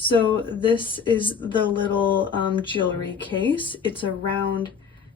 So this is the little jewelry case. It's a round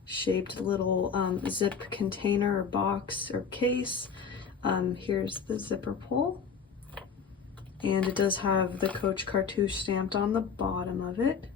shaped little zip container or box or case. Here's the zipper pull. And it does have the Coach cartouche stamped on the bottom of it.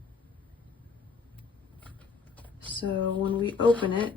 So when we open it,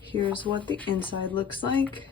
here's what the inside looks like.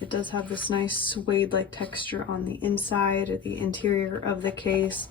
It does have this nice suede-like texture on the inside, or the interior of the case,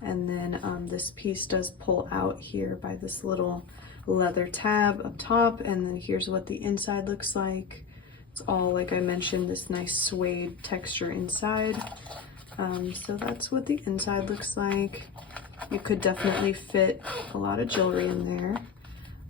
and then this piece does pull out here by this little leather tab up top, and then here's what the inside looks like. It's all, like I mentioned, this nice suede texture inside. So that's what the inside looks like. You could definitely fit a lot of jewelry in there.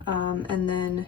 And then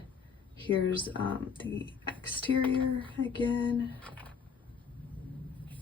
here's the exterior again,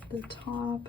the top,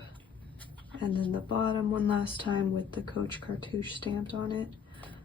and then the bottom one last time with the Coach cartouche stamped on it.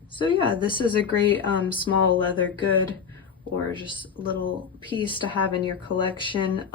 So yeah, this is a great small leather good, or just little piece to have in your collection.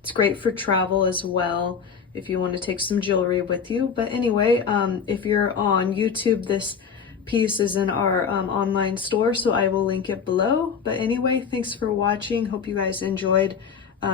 It's great for travel as well, if you want to take some jewelry with you. But anyway, if you're on YouTube, this piece is in our online store, so I will link it below. But anyway, thanks for watching. Hope you guys enjoyed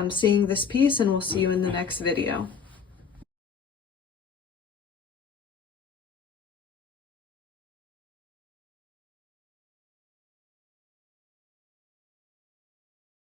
seeing this piece, and we'll see you in the next video.